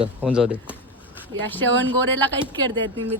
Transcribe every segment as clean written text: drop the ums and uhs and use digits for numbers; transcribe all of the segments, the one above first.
एकदा होऊन जाऊ दे. या श्रवण गोरेला काहीच खेळता येत नाही मी.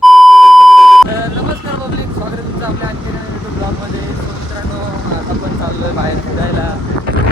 नमस्कार पब्लिक, स्वागत आहे तुमचं आपल्या आणखी युट्यूब ब्लॉगमध्ये. मित्रांनो, आता आपण चाललोय बाहेर फिरायला.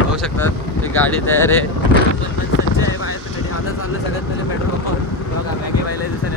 होऊ शकतात ती गाडी तयार आहे, आपण पण सज्ज आहे बाहेर फिरायला. आता चाललोय सगळ्यात पहिले पेट्रोल पंपावर. बघा मॅगी व्हायला दिसायला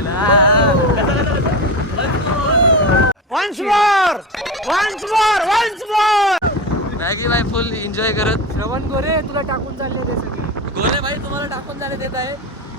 मॅगी बाय फुल एन्जॉय करत. श्रवण गोरे तुला टाकून चालले ते सगळे. गोरे भाई तुम्हाला टाकून जाण्यात येत आहे.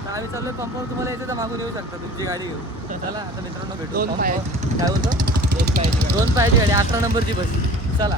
तर आम्ही चाललोय पंपावर, तुम्हाला यायचं तर मागून येऊ शकता तुमची गाडी घेऊन. चला आता मित्रांनो भेटू. दोन पाय. काय बोलतो? दोन पायाची गाडी, 18 नंबरची बस. चला.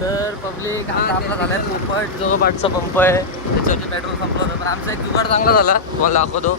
तर पब्लिक आता आपला झालाय पोपट जो बाटचा पंप आहे, त्याच्यावरती पेट्रोल संपलं होतं. पण आमचा एक जुगाड चांगला झाला, तुम्हाला दाखवतो.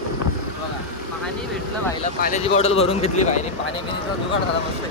बघा पाणी भेटलं भाईला, पाण्याची बॉटल भरून घेतली भाईने. पाणी पिण्याचा जुगाड झाला मस्त.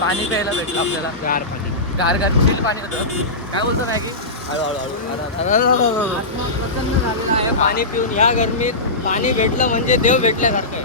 पाणी प्यायला भेटलं आपल्याला, गार पाणी, गार गार चिल पाणी होतं. काय बोलतो मॅगी? प्रसन्न झालेला आहे पाणी पिऊन. या गरमीत पाणी भेटलं म्हणजे देव भेटल्यासारखं आहे.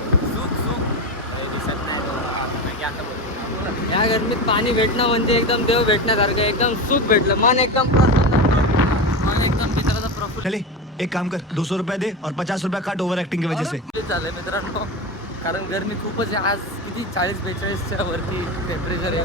या गरमीत पाणी भेटणं म्हणजे एकदम देव भेटण्यासारखं, एकदम सुख भेटलं. मन एकदम मन एकदम मित्राचा प्रफुल्ल. चले एक काम कर, 200 रुपये दे और 50 रुपये काट ओव्हर ऍक्टिंग की वजह से. चाललंय मित्रांनो, कारण गरमी खूपच आहे. आज किती 40-42च्या वरती टेम्परेचर आहे.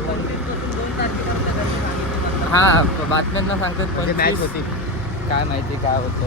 हा बातम्यांना सांगतात मॅच होती, काय माहिती काय होतं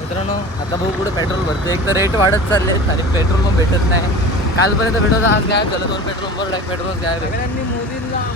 मित्रांनो. आता भाऊ पुढे पेट्रोल भरतो. एक तर रेट वाढत चालले आणि पेट्रोल पण भेटत नाही. कालपर्यंत भेटवतं, आज गायब झालं. 2 पेट्रोल पंपवर पेट्रोल गायब आहे. सगळ्यांनी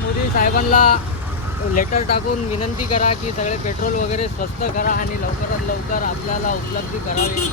मोदी साहेबांना लेटर टाकून विनंती करा की सगळे पेट्रोल वगैरे स्वस्त करा आणि लवकरात लवकर आपल्याला उपलब्धी करावी,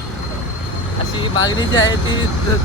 अशी मागणी जी आहे ती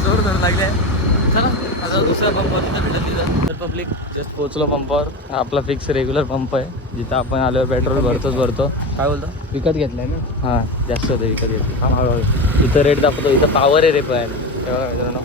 जोर धरू लागली आहे. चला आता दुसरा पंपावर तिथं भेटत तिथं. तर पब्लिक जस्ट पोहोचलो पंपावर. हा आपला फिक्स रेग्युलर पंप आहे, जिथं आपण आल्यावर पेट्रोल भरतो. काय बोलतो? विकत घेतलाय ना. हां जास्त होतं विकत घेतली. हां हळूहळू इथं रेट दाखवतो. इथं पावर आहे रे पण तेव्हा मित्रांनो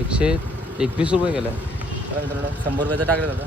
121 रुपये गेला. मित्रांनो 100 रुपयाचं टाकलं होतं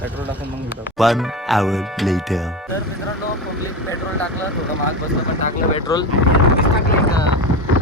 पेट्रोल टाकून मग घेतो. 1 hour later. तर मित्रांनो पब्लिक पेट्रोल टाकलं, थोडं महाग बसलं पण टाकलं पेट्रोल.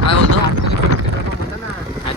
काय बोलतो?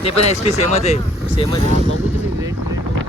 ते पण SP सेमच आहे, सेमच आहे. बघू तुम्ही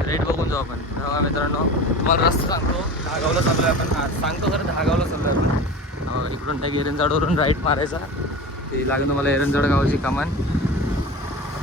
रेट बघून जाऊ आपण. बघा मित्रांनो, तुम्हाला रस्ता सांगतो. धागावला चाललो आहे आपण. सांगतो खरं, धागावला चाललो आहे आपण. इकडून त्या एरंजाडवरून राईट मारायचा. ती लागेल मला एरंजाड गावाची कमान.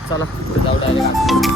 चला पुढे जाऊ डायरेक्ट.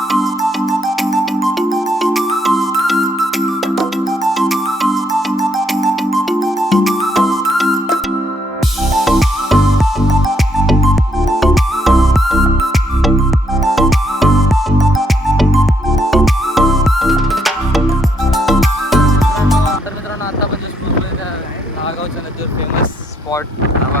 फेमस स्पॉट बघा.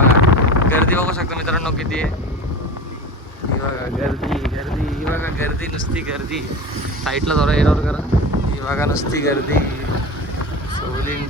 गर्दी बघू शकता मित्रांनो किती आहे. ही बघा गर्दी गर्दी, ही बघा गर्दी, नुसती गर्दी. साईडला जरा एरवर करा. ही बघा नुसती गर्दी.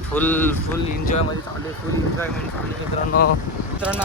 फुल एन्जॉयमध्ये चालू, फुल एन्जॉयमेंट चालू मित्रांनो.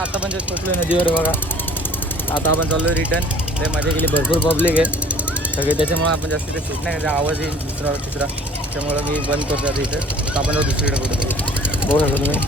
आता पण जस्ट पोचलो नदीवर बघा. आता आपण चाललो रिटर्न. ते मजा केली, भरपूर पब्लिक आहे सगळे, त्याच्यामुळे आपण जास्त ते शूट नाही करायचं. आवाज येईल दुसरा तिसरा, त्यामुळं मी बंद करतो आता इथं. तर आपण दुसरीकडे कुठं बघू शकतो तुम्ही.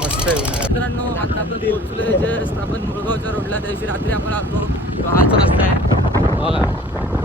मस्त आहे मित्रांनो. आता आपण पोहोचलो जस्ट आपण मुरगावच्या रोडला. त्या दिवशी रात्री आपण आलो. तो हाच रस्ता आहे बघा.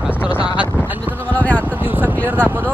आज थोडासा आत. आणि मित्रांनो मला मी आता दिवसा क्लिअर दाखवतो.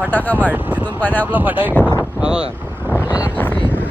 फटाका मार्ट, तिथून पाणी आपला फटाके घेतो. हा बघा,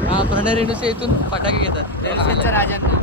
हा प्रणय रेणुसे इथून फटाके घेतात. रेल्वेच्या राजांना,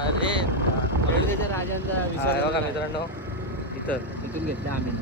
अरे रेल्वेच्या राजांचा बघा मित्रांनो, इथून घेतलं आम्ही.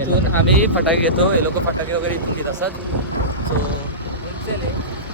इथून आम्ही फटाके घेतो. हे लोक फटाके वगैरे इथून घेत असतात. सो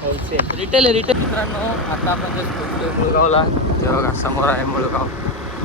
होलसेल रिटेल मित्रांनो. आता आपण जस्ट पोहोचलो मुळगावला. ते बघा समोर आहे मुळगाव.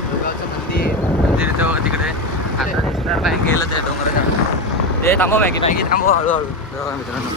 मुळगावचं मंदिर इथे बघा तिकडे. आता दिसणार नाही, गेलं त्या डोंगराच्या. ते थांबव मॅगी थांबव हळूहळू. बघा मित्रांनो,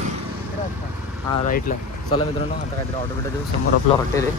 हां राईटला. चला मित्रांनो, आता काहीतरी ऑर्डर भेटा देऊ. समोर आपलं हॉटेल आहे.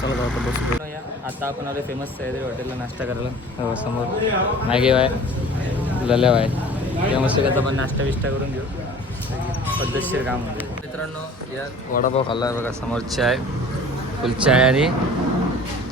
चला जाऊ आता बसू. आता आपण आलो फेमस सह्याद्री हॉटेलला नाश्ता करायला. समोर मॅगी वाय, लल्या वाय. तेव्हा मस्त कसं आपण नाश्ता बिष्टा करून घेऊ. पद्धतशीर काम होते मित्रांनो. या वडापाव खाल्ला आहे बघा. समोर चाय, फुल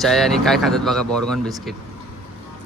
चाय आणि काय खातात बघा, बॉर्गॉन बिस्किट.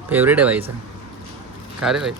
फेवरेट आहे बाईचा. काय रे बाई.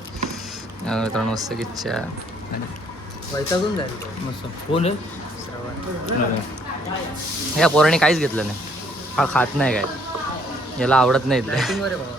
मित्रांनो मस्त की चहा. वैतागून जाईल मस्त. कोण आहे? ह्या पोराने काहीच घेतलं नाही. हा खात नाही काय. याला आवडत नाही Lighting वर आहे भावा.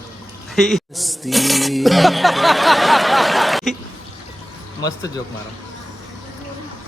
मस्त जोक मारा.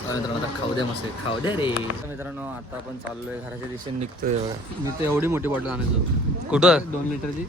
मित्रांनो आता खाऊ द्या मस्त खाऊ द्या रे. मित्रांनो आता आपण चाललोय घराच्या दिशेने निघतोय बघा. मी तर एवढी मोठी बॉटल आणायचो कुठं 2 लिटरची.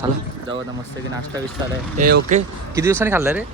चला जाऊ आता मस्त की नाश्ता बिस्टा आलाय. ए ओके किती दिवसांनी खाल्लं रे?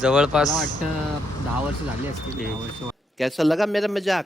जवळपास मला वाटतं 10 वर्ष झाली असतील. 10 वर्ष कैसा लगा मेरा मजाक?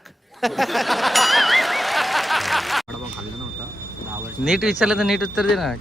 वडापाव खाल्ला नव्हता 10 वर्ष. नीट विचारलं तर नीट उत्तर दे ना.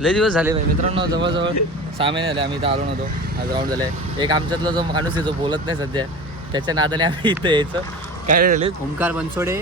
लय दिवस झाले बाई. मित्रांनो जवळजवळ 6 महिने झाले आम्ही इथं आलो नव्हतो. आज राऊंड झालंय. एक आमच्यातला जो माणूस आहे जो बोलत नाही सध्या त्याच्या नादाने आम्ही इथं यायचं. काय झाले ओमकार बनसोडे,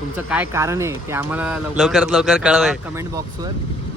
तुमचं काय कारण आहे ते आम्हाला लवकरात लवकर कळवाय. कमेंट बॉक्सवर.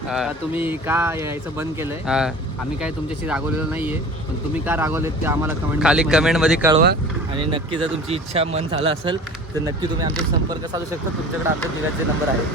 हा. तुम्ही का यायचं बंद केलंय? हा आम्ही काय तुमच्याशी रागवलेलं नाहीये, पण तुम्ही का रागवलेत ते आम्हाला खाली कमेंट मध्ये कळवा. आणि नक्की जर तुमची इच्छा मन झालं असेल तर नक्की तुम्ही आमचा संपर्क साधू शकता. तुमच्याकडे आमच्या तिघांचे नंबर आहे.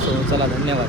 सो चला धन्यवाद.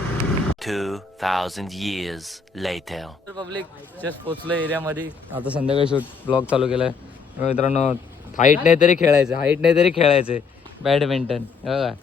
2,000 years later. पब्लिक जस्ट पोचलो एरियामध्ये. आता संध्याकाळी शूट ब्लॉग चालू केलाय. मित्रांनो हाईट नाही तरी खेळायचं, हाईट नाही तरी खेळायचं बॅडमिंटन. बघा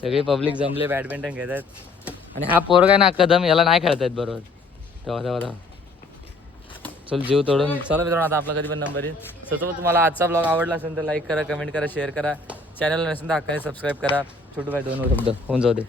सगळी पब्लिक जमले बॅडमिंटन खेळत आहेत. आणि हा पोरगा ना कदम याला नाही खेळत आहेत बरोबर. तेव्हा चल जीव तोडून चला मित्रांनो आता आपला कधी पण नंबर येईल. सतत तुम्हाला आजचा ब्लॉग आवडला असेल तर लाईक करा, कमेंट करा, शेअर करा. चॅनलला नसेल तर हक्काने सबस्क्राईब करा. छोटू भाई 2 शब्द होऊन जाऊ दे.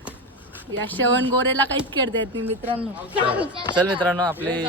या श्रवण गोरेला काहीच खेळता येत नाही मित्रांनो. चल मित्रांनो आपले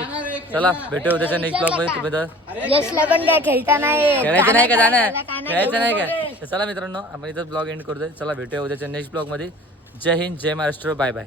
चला भेटू उद्याच्या नेक्स्ट ब्लॉग मध्ये. तुम्ही तर यशला पण काय खेळता नाही खेळायचं नाही का जाणं खेळायचं नाही का. तर चला मित्रांनो आपण इथं ब्लॉग एंड करतोय. चला भेटूया उद्याच्या नेक्स्ट ब्लॉग मध्ये. जय हिंद, जय महाराष्ट्र, बाय बाय.